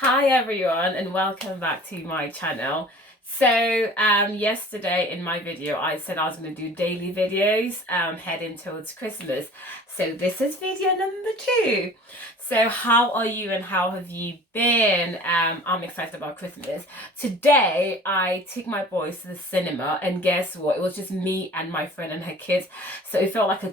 Hi everyone and welcome back to my channel. So yesterday in my video I said I was going to do daily videos heading towards Christmas. So this is video number 2. So how are you and how have you been? I'm excited about Christmas. Today I took my boys to the cinema and guess what? It was just me and my friend and her kids. So it felt like a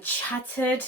chattered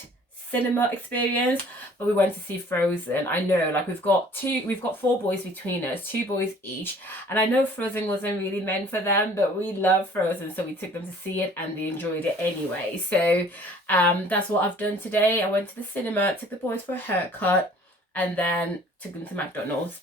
cinema experience, but we went to see Frozen. I know, like we've got 4 boys between us, 2 boys each, and I know Frozen wasn't really meant for them, but we love Frozen, so we took them to see it and they enjoyed it anyway. So that's what I've done today. I went to the cinema, took the boys for a haircut, and then took them to McDonald's.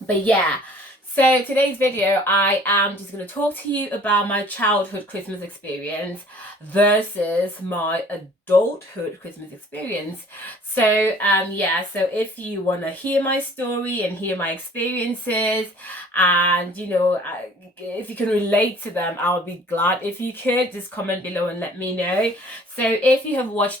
But yeah, so today's video I am just going to talk to you about my childhood Christmas experience versus my adulthood Christmas experience. So yeah, so if you want to hear my story and hear my experiences, and if you can relate to them, I'll be glad. If you could just comment below and let me know. So if you have watched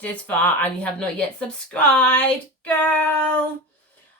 this far and you have not yet subscribed, girl,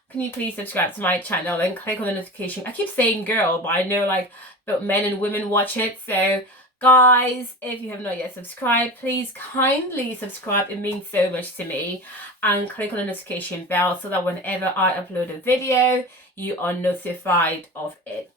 can you please subscribe to my channel and click on the notification? I keep saying girl, but I know like both men and women watch it. So guys, if you have not yet subscribed, please kindly subscribe. It means so much to me. And click on the notification bell so that whenever I upload a video, you are notified of it.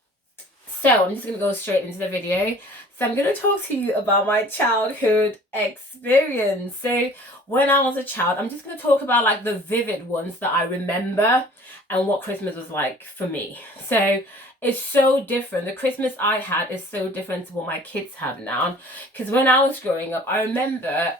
So I'm just going to go straight into the video. So I'm going to talk to you about my childhood experience. So when I was a child, I'm just going to talk about like the vivid ones that I remember and what Christmas was like for me. So it's so different. The Christmas I had is so different to what my kids have now. Because when I was growing up, I remember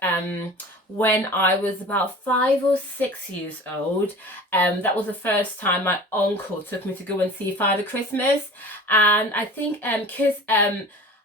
when I was about 5 or 6 years old, that was the first time my uncle took me to go and see Father Christmas. And I think because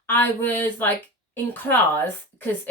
I was like in class, because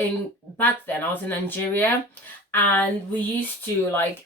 back then I was in Nigeria, and we used to like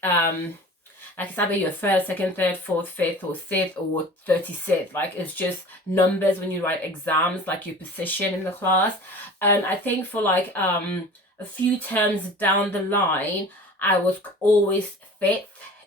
it's either your first, second, third, fourth, fifth, or sixth, or 36th. Like it's just numbers when you write exams, like your position in the class. And I think for like a few terms down the line, I was always 5th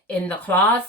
in the class.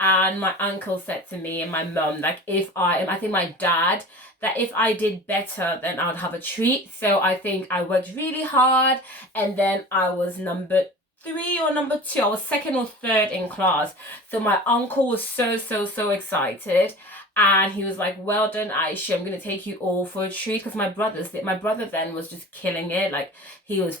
And my uncle said to me and my mum, like I think my dad, that if I did better, then I would have a treat. So I think I worked really hard, and then I was number 3 or number 2. I was 2nd or 3rd in class. So my uncle was so excited, and he was like, well done, Aisha, I'm gonna take you all for a treat. Because my brother then was just killing it. Like he was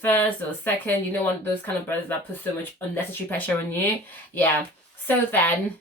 1st or 2nd, you know, one of those kind of brothers that put so much unnecessary pressure on you. Yeah, so then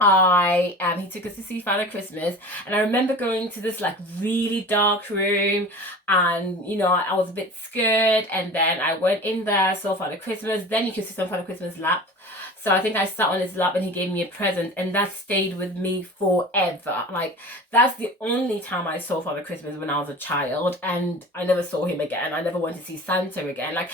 he took us to see Father Christmas, and I remember going to this like really dark room, and I was a bit scared, and then I went in there, saw Father Christmas. Then you could sit on Father Christmas' lap, so I think I sat on his lap and he gave me a present, and that stayed with me forever. Like that's the only time I saw Father Christmas when I was a child, and I never saw him again. I never went to see Santa again. Like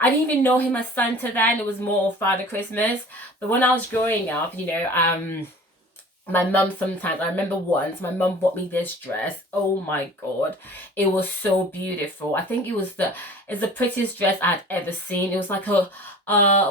I didn't even know him as Santa then. It was more Father Christmas. But when I was growing up, my mum sometimes, I remember once my mum bought me this dress. Oh my god, it was so beautiful. I think it's the prettiest dress I had ever seen. It was like a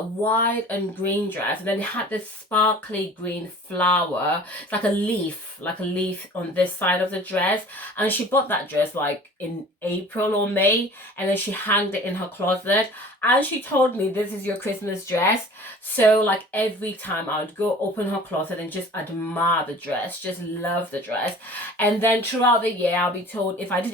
white and green dress, and then it had this sparkly green flower. It's like a leaf on this side of the dress. And she bought that dress like in April or May, and then she hanged it in her closet, and she told me, this is your Christmas dress. So like every time I would go open her closet and just admire the dress, just love the dress. And then throughout the year I'll be told if I did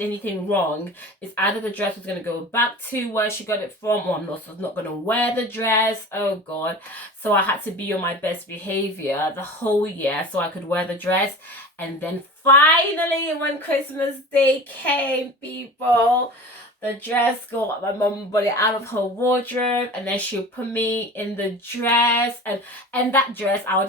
anything wrong, it's either the dress was going to go back to where she got it from, or I'm not going to wear the dress. Oh god. So I had to be on my best behavior the whole year so I could wear the dress. And then finally, when Christmas Day came, people, the dress got, my mum brought it out of her wardrobe, and then she'll put me in the dress, and that dress, I would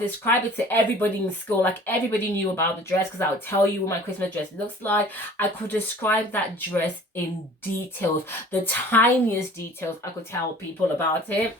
describe it to everybody in school. Like everybody knew about the dress because I would tell you what my Christmas dress looks like. I could describe that dress in details, the tiniest details. I could tell people about it.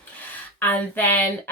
And then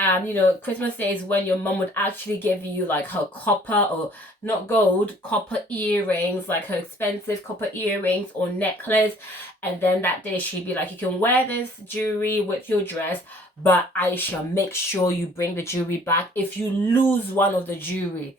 Christmas Day is when your mum would actually give you like her copper, or not gold, copper earrings, like her expensive copper earrings or necklace. And then that day she'd be like, you can wear this jewelry with your dress, but Aisha, make sure you bring the jewelry back. If you lose one of the jewelry,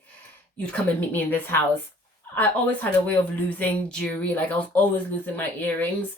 you'd come and meet me in this house. I always had a way of losing jewelry. Like I was always losing my earrings,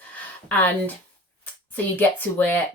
and so you get to wear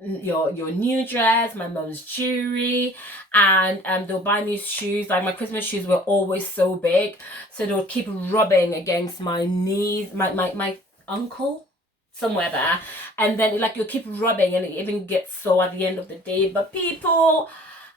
your new dress, my mom's jewelry, and they'll buy me shoes. Like my Christmas shoes were always so big, so they'll keep rubbing against my knees, my ankle, somewhere there, and then like you'll keep rubbing, and it even gets sore at the end of the day. But people,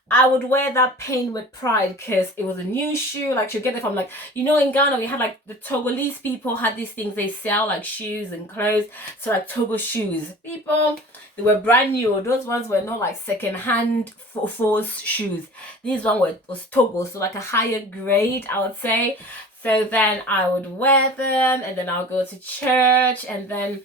I would wear that pain with pride because it was a new shoe. Like she'll get it from, like, you know, in Ghana we had like the Togolese people had these things they sell, like shoes and clothes. So like Togo shoes, people, they were brand new. Those ones were not like second hand force shoes. These one was Togo, so like a higher grade, I would say. So then I would wear them, and then I'll go to church, and then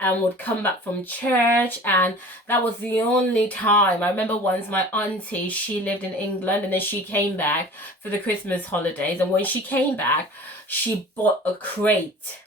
would come back from church, and that was the only time. I remember once my auntie, she lived in England, and then she came back for the Christmas holidays, and when she came back, she bought a crate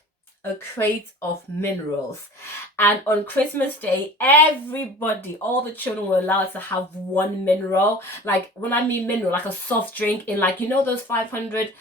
of minerals. And on Christmas Day, everybody, all the children were allowed to have one mineral. Like when I mean mineral, like a soft drink in, like, you know, those 500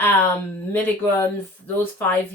milligrams, those 5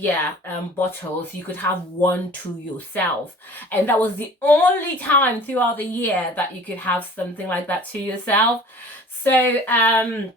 bottles, you could have one to yourself, and that was the only time throughout the year that you could have something like that to yourself. So I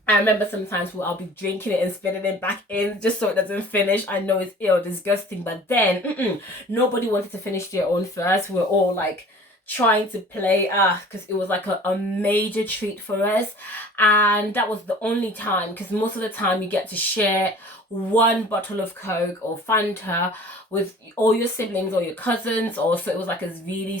remember sometimes I'll be drinking it and spitting it back in just so it doesn't finish. I know it's disgusting, but then nobody wanted to finish their own first. We're all like trying to play because it was like a major treat for us, and that was the only time, because most of the time you get to share one bottle of Coke or Fanta with all your siblings or your cousins, or so it was like a really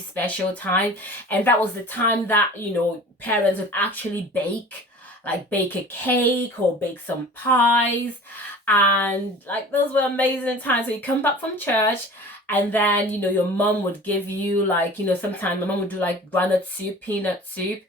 special time. And that was the time that, you know, parents would actually bake a cake or bake some pies, and like those were amazing times. So you come back from church, and then, you know, your mom would give you, like, you know, sometimes my mom would do like granite soup, peanut soup,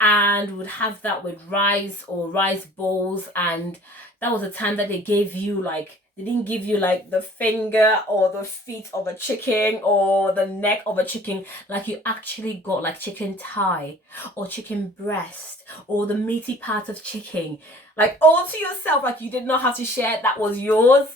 and would have that with rice or rice bowls. And that was a time that they gave you, like, they didn't give you like the finger or the feet of a chicken or the neck of a chicken. Like you actually got like chicken thigh or chicken breast or the meaty part of chicken, like all to yourself. Like you did not have to share it. That was yours.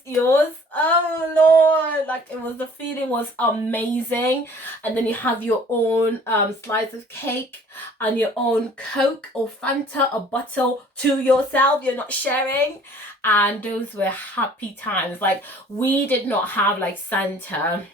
Oh Lord, like it was, the feeling was amazing. And then you have your own slice of cake and your own Coke or Fanta, a bottle to yourself. You're not sharing. And those were happy times. Like we did not have like Santa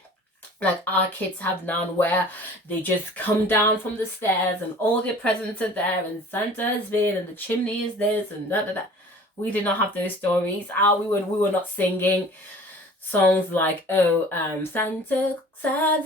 like our kids have now, where they just come down from the stairs and all their presents are there, and Santa has been, and the chimney is this, and that. We did not have those stories. We were not singing songs like, Santa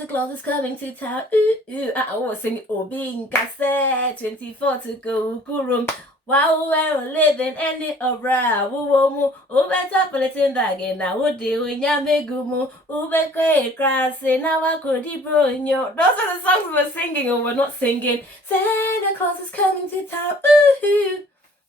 Claus is coming to town. Ooh, ooh. I was singing, oh, being cassette 24 to go room. Wow, we're living in the around. Woo, better bulletin again. Now, what do we gumu? Ube crossing. Now, I could bro in your. Those are the songs we were singing, or we're not singing. Santa Claus is coming to town. Ooh,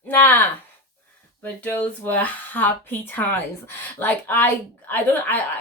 nah. But those were happy times. Like I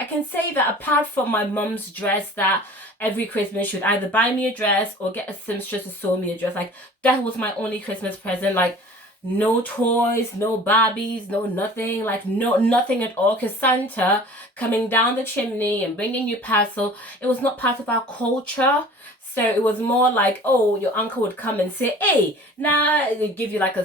can say that apart from my mum's dress, that every Christmas she would either buy me a dress or get a seamstress to sew me a dress. Like that was my only Christmas present. Like no toys, no Barbies, no nothing, like nothing at all. Because Santa coming down the chimney and bringing you parcel, it was not part of our culture. So it was more like, oh, your uncle would come and say, hey, now they give you like a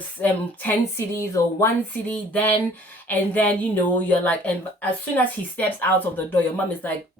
10 CDs or 1 CD then, and then, you know, you're like, and as soon as he steps out of the door, your mom is like,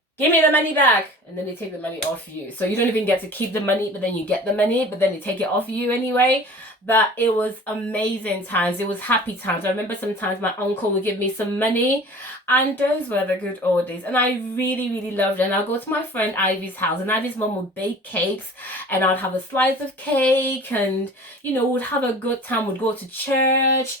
give me the money back, and then they take the money off you. So you don't even get to keep the money, but then you get the money, but then they take it off you anyway. But it was amazing times. It was happy times. I remember sometimes my uncle would give me some money, and those were the good old days. And I really, really loved it. And I'll go to my friend Ivy's house, and Ivy's mom would bake cakes, and I'd have a slice of cake, and, you know, would have a good time. Would go to church,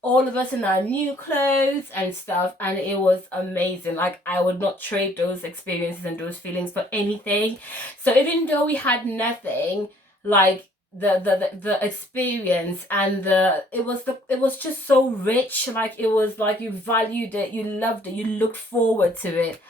all of us in our new clothes and stuff, and it was amazing. Like I would not trade those experiences and those feelings for anything. So even though we had nothing, like the experience and it was just so rich. Like it was like you valued it, you loved it, you looked forward to it.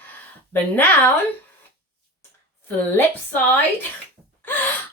But now, flip side,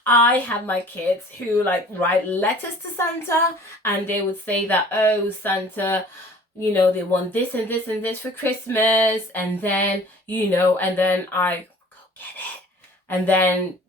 I have my kids who like write letters to Santa, and they would say that, oh, Santa, you know, they want this and this and this for Christmas, and then, you know, and then I go get it. And then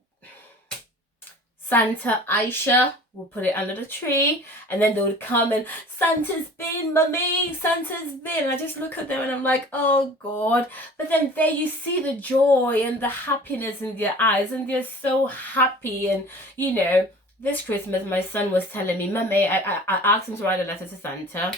Santa Aisha will put it under the tree, and then they would come and, Santa's bin, mummy, Santa's bin. And I just look at them and I'm like, oh God. But then there you see the joy and the happiness in their eyes, and they're so happy. And you know, this Christmas my son was telling me, mummy, I asked him to write a letter to Santa,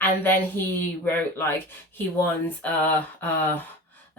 and then he wrote like he wants a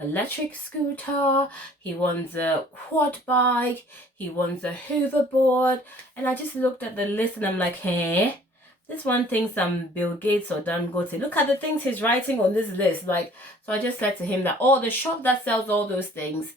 electric scooter, he wants a quad bike, he wants a hoverboard. And I just looked at the list and I'm like, hey, this one thinks I'm Bill Gates or Dangote. Look at the things he's writing on this list. Like, so I just said to him that, oh, the shop that sells all those things,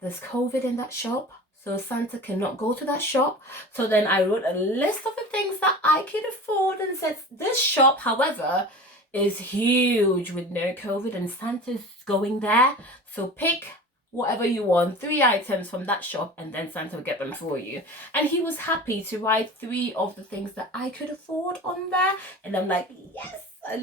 there's COVID in that shop, so Santa cannot go to that shop. So then I wrote a list of the things that I could afford and said, this shop, however, is huge with no COVID and Santa's going there. So pick whatever you want, 3 items from that shop, and then Santa will get them for you. And he was happy to write 3 of the things that I could afford on there. And I'm like, yes, at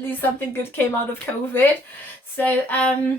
least something good came out of COVID. So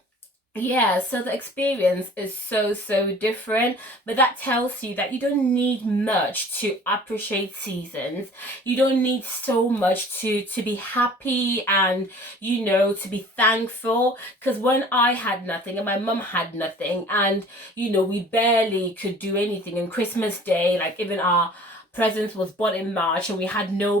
yeah, so the experience is so different, but that tells you that you don't need much to appreciate seasons. You don't need so much to be happy and, you know, to be thankful. Because when I had nothing and my mum had nothing, and you know, we barely could do anything on Christmas Day, like even our presents was bought in March and we had no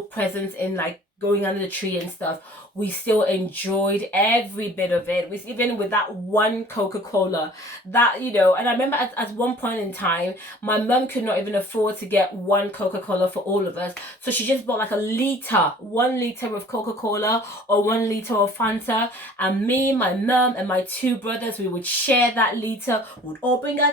presents in like going under the tree and stuff, we still enjoyed every bit of it. We, even with that one Coca-Cola, that, you know, and I remember at one point in time, my mum could not even afford to get one Coca-Cola for all of us. So she just bought like 1 liter of Coca-Cola or 1 liter of Fanta. And me, my mum, and my 2 brothers, we would share that liter. We'd all bring our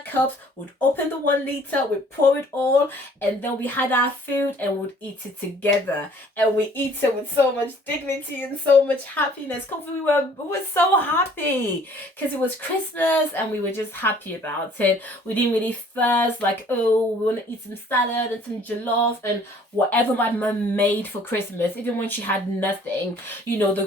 cups, we'd open the 1 liter, we'd pour it all, and then we had our food and we'd eat it together. And we eat it with so much dignity and so much happiness. We were so happy because it was Christmas and we were just happy about it. We didn't really fuss like, oh, we want to eat some salad and some jollof and whatever my mum made for Christmas, even when she had nothing. You know, the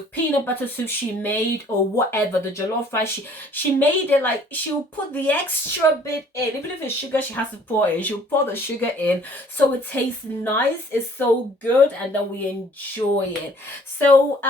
peanut butter soup she made or whatever, the jollof rice, she made it like she'll put the extra bit in. Even if it's sugar she has to pour in, she'll pour the sugar in so it tastes nice. It's so good, and then we enjoy it. So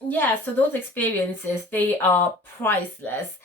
yeah, so those experiences, they are priceless.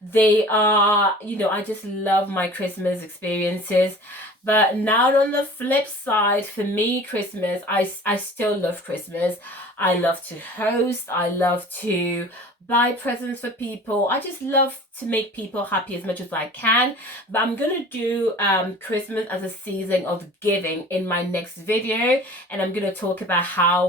They are, you know, I just love my Christmas experiences. But now on the flip side, for me, Christmas, I still love Christmas. I love to host. I love to buy presents for people. I just love to make people happy as much as I can. But I'm going to do Christmas as a season of giving in my next video. And I'm going to talk about how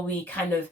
we kind of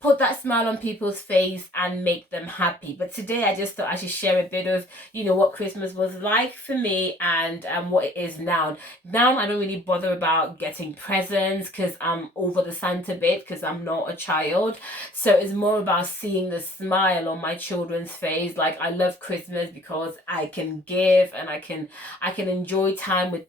put that smile on people's face and make them happy. But today I just thought I should share a bit of, you know, what Christmas was like for me and what it is now. Now I don't really bother about getting presents because I'm over the Santa bit because I'm not a child. So it's more about seeing the smile on my children's face. Like, I love Christmas because I can give and I can enjoy time with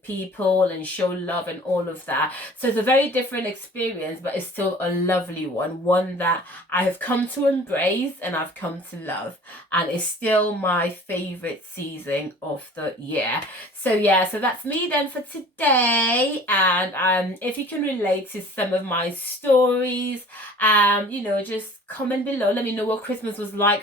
people and show love and all of that. So it's a very different experience, but it's still a lovely one that I have come to embrace and I've come to love, and it's still my favorite season of the year. So yeah, so that's me then for today. And if you can relate to some of my stories, you know, just comment below. Let me know what Christmas was like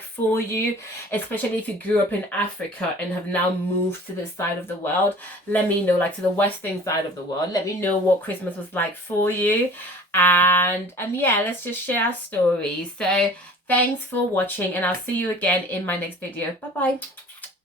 for you, especially if you grew up in Africa and have now moved to this side of the world. Let me know, like to the western side of the world. Let me know what Christmas was like for you. And yeah, let's just share our stories. So thanks for watching, and I'll see you again in my next video.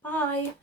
Bye.